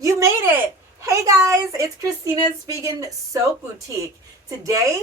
You made it! Hey guys, it's Christina's Vegan Soap Boutique. Today,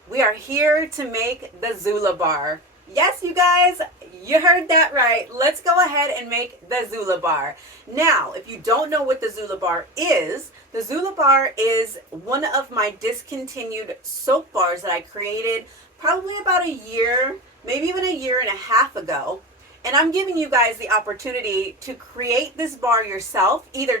we are here to make the Zula bar. Yes, you guys, you heard that right. Let's go ahead and make the Zula bar. Now, if you don't know what the Zula bar is, the Zula bar is one of my discontinued soap bars that I created probably about a year, maybe even a year and a half ago. And I'm giving you guys the opportunity to create this bar yourself, either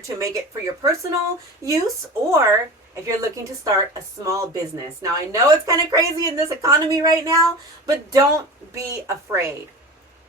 to make it for your personal use or if you're looking to start a small business. Now, I know it's kind of crazy in this economy right now, but don't be afraid.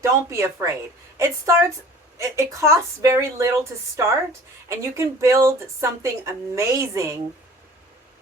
Don't be afraid. It costs very little to start, and you can build something amazing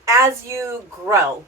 as you grow.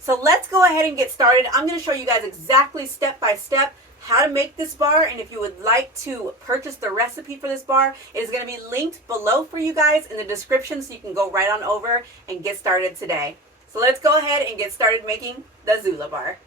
So let's go ahead and get started. I'm going to show you guys exactly step by step how to make this bar, and if you would like to purchase the recipe for this bar, it is going to be linked below for you guys in the description, so you can go right on over and get started today. So let's go ahead and get started making the Zula bar.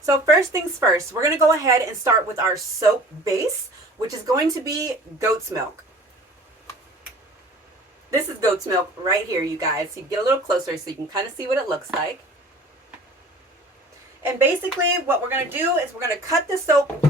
So first things first, we're going to go ahead and start with our soap base, which is going to be goat's milk. This is goat's milk right here, you guys. So you get a little closer so you can kind of see what it looks like. And basically what we're going to do is we're going to cut the soap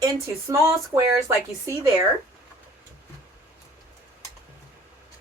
into small squares like you see there.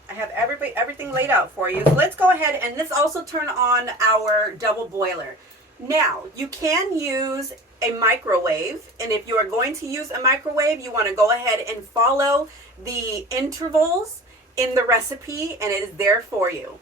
I have everything laid out for you. So let's go ahead and let's also turn on our double boiler. Now, you can use a microwave, and if you are going to use a microwave, you want to go ahead and follow the intervals in the recipe, and it is there for you.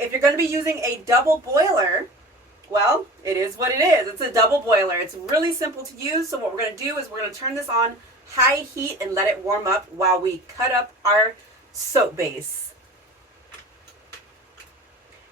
If you're going to be using a double boiler, well, it is what it is. It's a double boiler. It's really simple to use. So what we're going to do is we're going to turn this on high heat and let it warm up while we cut up our soap base.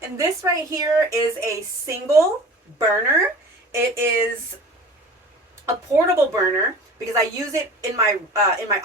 And this right here is a single burner. It is a portable burner because I use it in my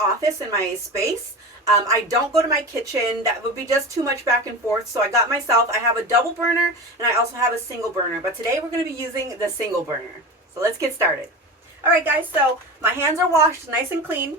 office, in my space. I don't go to my kitchen. That would be just too much back and forth. So I have a double burner, and I also have a single burner. But today we're going to be using the single burner. So let's get started. All right, guys, so my hands are washed nice and clean.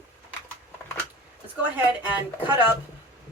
Let's go ahead and cut up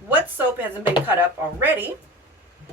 what soap hasn't been cut up already.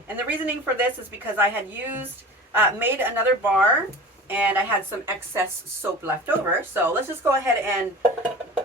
And the reasoning for this is because I had made another bar, and I had some excess soap left over. So let's just go ahead and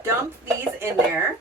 dump these in there.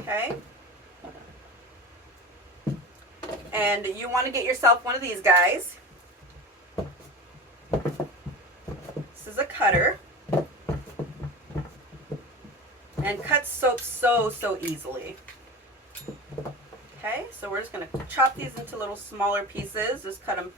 Okay. And you want to get yourself one of these guys. This is a cutter. And cuts soap so easily. Okay, so we're just going to chop these into little smaller pieces. Just cut them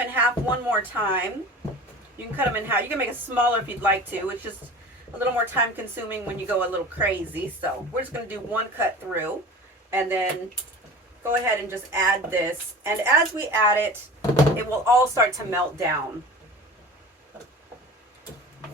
in half one more time. You can cut them in half. You can make it smaller if you'd like to. It's just a little more time consuming when you go a little crazy. So we're just going to do one cut through and then go ahead and just add this. And as we add it, it will all start to melt down.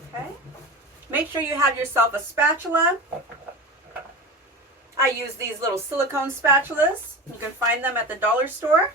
Okay. Make sure you have yourself a spatula. I use these little silicone spatulas. You can find them at the dollar store.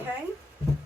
Okay.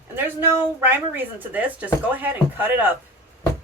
And there's no rhyme or reason to this. Just go ahead and cut it up. Okay,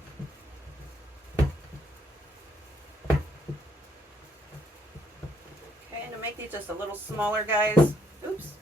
and to make these just a little smaller, guys. Oops.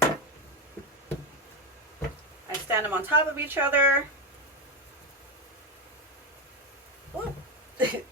I stand them on top of each other. Whoop.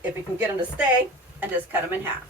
If you can get them to stay, and just cut them in half.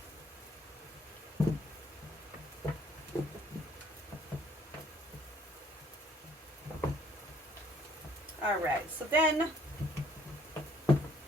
All right, so then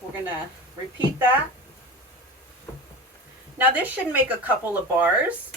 we're gonna repeat that. Now this should make a couple of bars,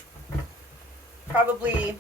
probably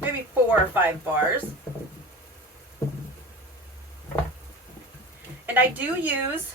maybe 4 or 5 bars. And I do use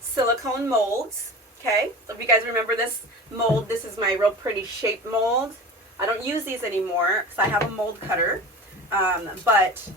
silicone molds. Okay, so if you guys remember this mold, this is my real pretty shape mold. I don't use these anymore because I have a mold cutter, but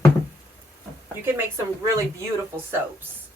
you can make some really beautiful soaps.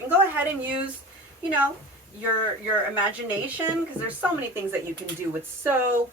And go ahead and use, you know, your imagination, because there's so many things that you can do with soap.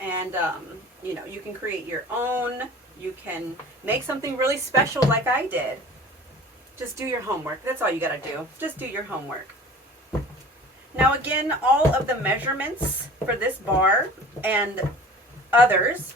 And you know, you can create your own you can make something really special like I did. Just do your homework. That's all you gotta do. Just do your homework. Now again, all of the measurements for this bar and others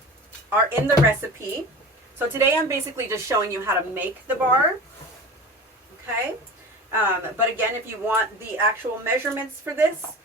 are in the recipe. So today I'm basically just showing you how to make the bar. Okay? But again, if you want the actual measurements for this,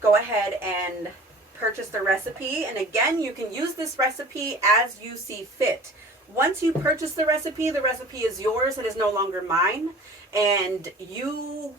go ahead and purchase the recipe. And again, you can use this recipe as you see fit. Once you purchase the recipe is yours. It is no longer mine. And you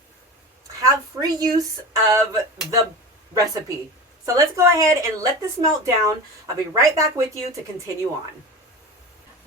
have free use of the recipe. So let's go ahead and let this melt down. I'll be right back with you to continue on.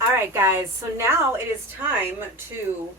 All right, guys. So now it is time to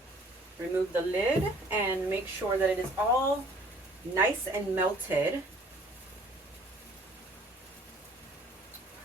remove the lid and make sure that it is all nice and melted.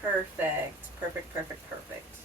Perfect, perfect, perfect, perfect.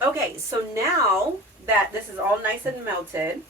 Okay, so now that this is all nice and melted,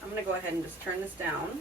I'm going to go ahead and just turn this down.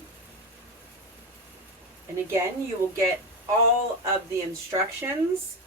And again, you will get all of the instructions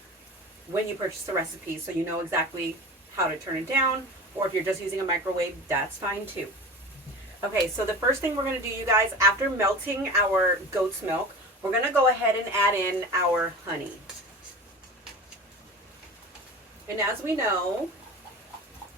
when you purchase the recipe, so you know exactly how to turn it down, or if you're just using a microwave, that's fine too. Okay, so the first thing we're going to do, you guys, after melting our goat's milk, we're going to go ahead and add in our honey. And as we know,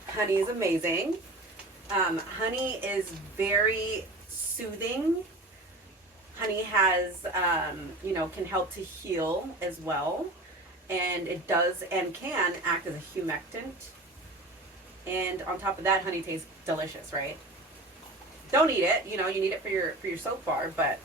honey is amazing. Honey is very soothing. Honey has, can help to heal as well. And it does and can act as a humectant. And on top of that, honey tastes delicious, right? Don't eat it. You need it for your soap bar, but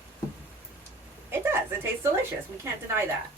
it does. It tastes delicious. We can't deny that.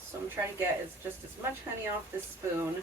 So I'm trying to get just as much honey off this spoon.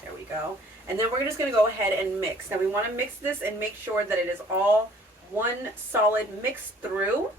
There we go. And then we're just going to go ahead and mix. Now we want to mix this and make sure that it is all one solid mix through,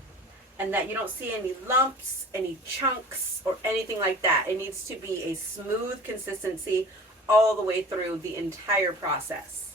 and that you don't see any lumps, any chunks, or anything like that. It needs to be a smooth consistency all the way through the entire process.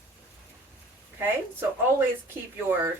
Okay, so always keep your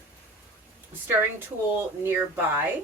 stirring tool nearby.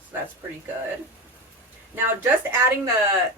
So that's pretty good. Now just adding the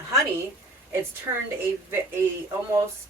honey, it's turned a almost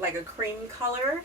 like a cream color.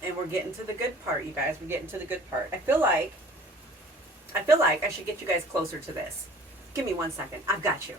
And we're getting to the good part, you guys. We're getting to the good part. I feel like I should get you guys closer to this. Give me 1 second. I've got you.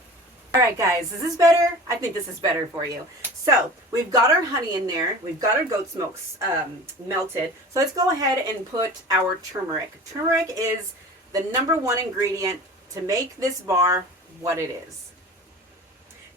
All right, guys. Is this better? I think this is better for you. So we've got our honey in there. We've got our goat's milk melted. So let's go ahead and put our turmeric. Turmeric is the #1 ingredient to make this bar what it is.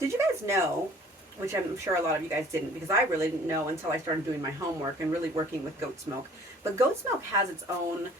Did you guys know, which I'm sure a lot of you guys didn't, because I really didn't know until I started doing my homework and really working with goat's milk, but goat's milk has its own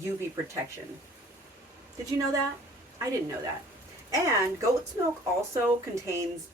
UV protection. Did you know that? I didn't know that. And goat's milk also contains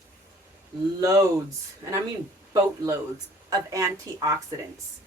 loads, and I mean boatloads, of antioxidants.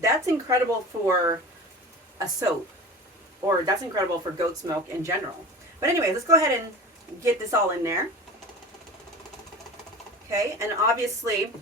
That's incredible for a soap, or that's incredible for goat's milk in general. But anyway, let's go ahead and get this all in there. Okay, and obviously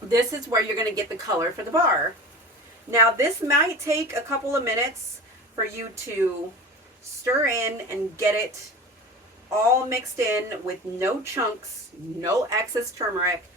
this is where you're going to get the color for the bar. Now this might take a couple of minutes for you to stir in and get it all mixed in with no chunks, no excess turmeric.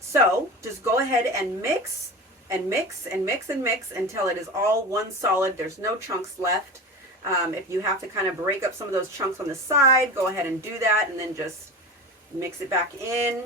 So just go ahead and mix and mix and mix and mix until it is all one solid. There's no chunks left. If you have to kind of break up some of those chunks on the side, go ahead and do that, and then just mix it back in.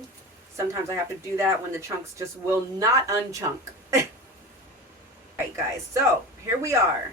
Sometimes I have to do that when the chunks just will not unchunk. Alright guys, so here we are.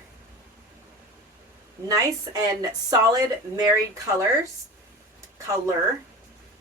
Nice and solid married color.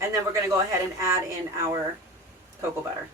And then we're going to go ahead and add in our cocoa butter.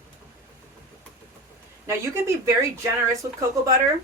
Now you can be very generous with cocoa butter.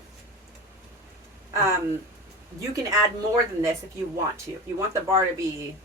You can add more than this if you want to. If you want the bar to be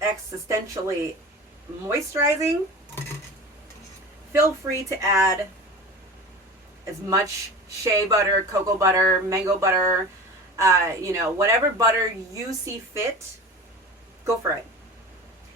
existentially moisturizing, feel free to add as much shea butter, cocoa butter, mango butter, whatever butter you see fit, go for it.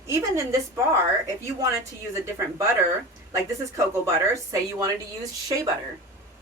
Even in this bar, if you wanted to use a different butter, like this is cocoa butter, say you wanted to use shea butter,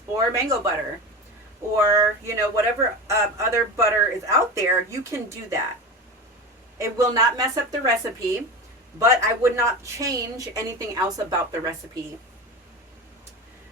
or mango butter, or whatever other butter is out there, you can do that. It will not mess up the recipe, but I would not change anything else about the recipe.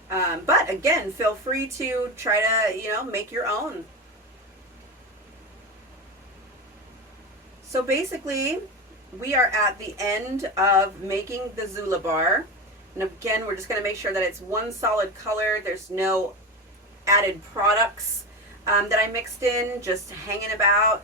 But again, feel free to try to make your own. So basically, we are at the end of making the Zula bar. And again, we're just going to make sure that it's one solid color. There's no added products that I mixed in, just hanging about.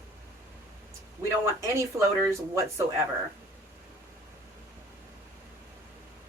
We don't want any floaters whatsoever.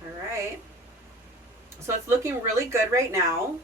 All right. So it's looking really good right now.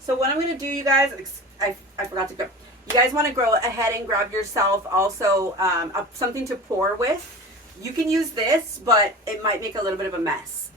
So what I'm going to do, you guys, I forgot to go. You guys want to go ahead and grab yourself also something to pour with. You can use this, but it might make a little bit of a mess.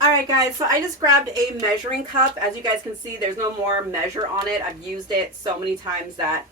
All right, guys, so I just grabbed a measuring cup. As you guys can see, there's no more measure on it. I've used it so many times that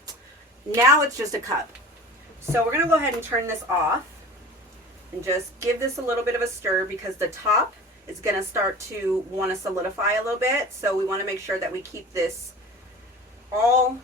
now it's just a cup. So we're going to go ahead and turn this off and just give this a little bit of a stir, because the top is going to start to want to solidify a little bit. So we want to make sure that we keep this all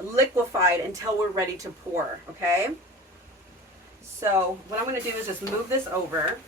liquefied until we're ready to pour, okay? So what I'm going to do is just move this over.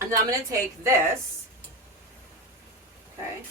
And then I'm going to take this, okay,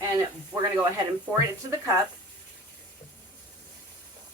and we're going to go ahead and pour it into the cup.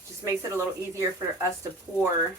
Just makes it a little easier for us to pour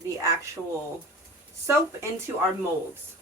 the actual soap into our molds.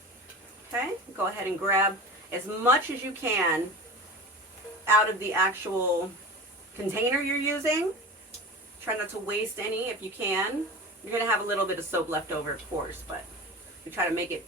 Okay, go ahead and grab as much as you can out of the actual container you're using. Try not to waste any if you can. You're going to have a little bit of soap left over, of course, but we try to make it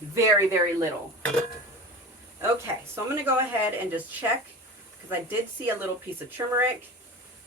very, very little. Okay, so I'm going to go ahead and just check, because I did see a little piece of turmeric,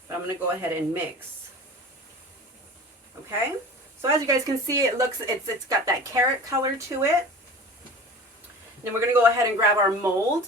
but I'm going to go ahead and mix. Okay, so as you guys can see, it's got that carrot color to it. Then we're going to go ahead and grab our mold.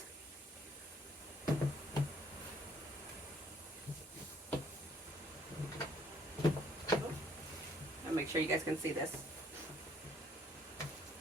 I'll make sure you guys can see this.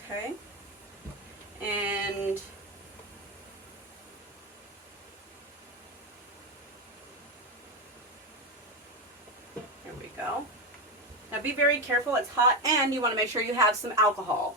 Okay, and there we go. Now be very careful, it's hot, and you want to make sure you have some alcohol.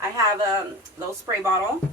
I have a little spray bottle,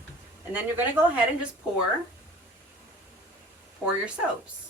and then you're going to go ahead and just pour your soaps.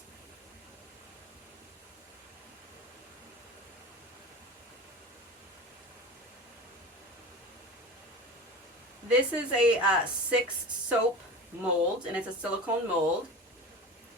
This is a 6 soap mold, and it's a silicone mold.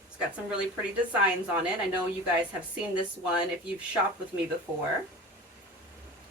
It's got some really pretty designs on it. I know you guys have seen this one if you've shopped with me before.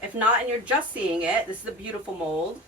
If not, and you're just seeing it, this is a beautiful mold.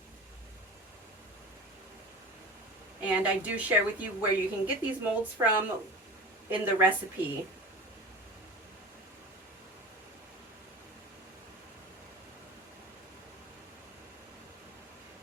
And I do share with you where you can get these molds from in the recipe.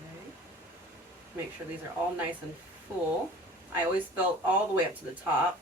Okay. Make sure these are all nice and full. I always fill all the way up to the top.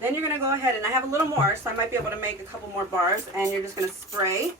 Then you're going to go ahead, and I have a little more, so I might be able to make a couple more bars, and you're just going to spray.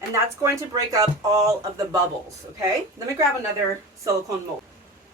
And that's going to break up all of the bubbles, okay? Let me grab another silicone mold.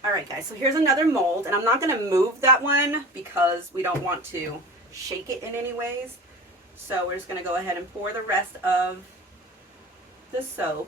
All right, guys, so here's another mold, and I'm not going to move that one because we don't want to shake it in any ways. So we're just going to go ahead and pour the rest of the soap.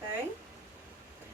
Okay?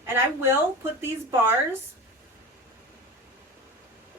And I will put these bars,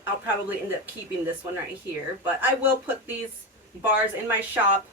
I'll probably end up keeping this one right here, but I will put these bars in my shop,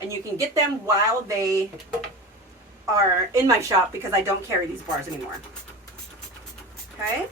and you can get them while they are in my shop because I don't carry these bars anymore. Okay?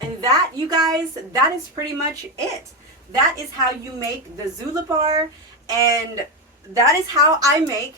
And that, you guys, that is pretty much it. That is how you make the Zula bar, and that is how I make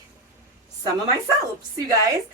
some of my soaps, you guys.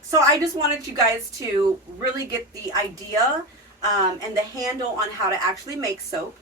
So I just wanted you guys to really get the idea and the handle on how to actually make soap.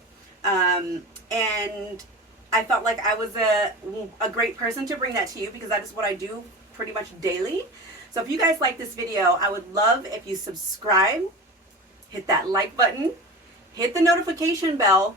And I felt like I was a great person to bring that to you because that is what I do pretty much daily. So if you guys like this video, I would love if you subscribe, hit that like button, hit the notification bell,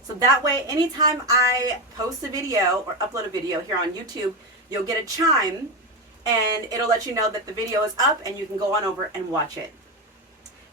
so that way anytime I post a video or upload a video here on YouTube, you'll get a chime and it'll let you know that the video is up and you can go on over and watch it.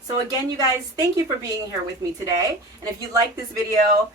So again, you guys, thank you for being here with me today. And if you like this video,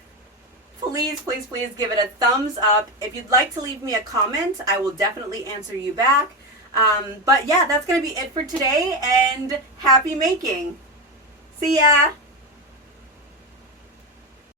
please, please, please give it a thumbs up. If you'd like to leave me a comment, I will definitely answer you back. But yeah, that's going to be it for today, and happy making. See ya!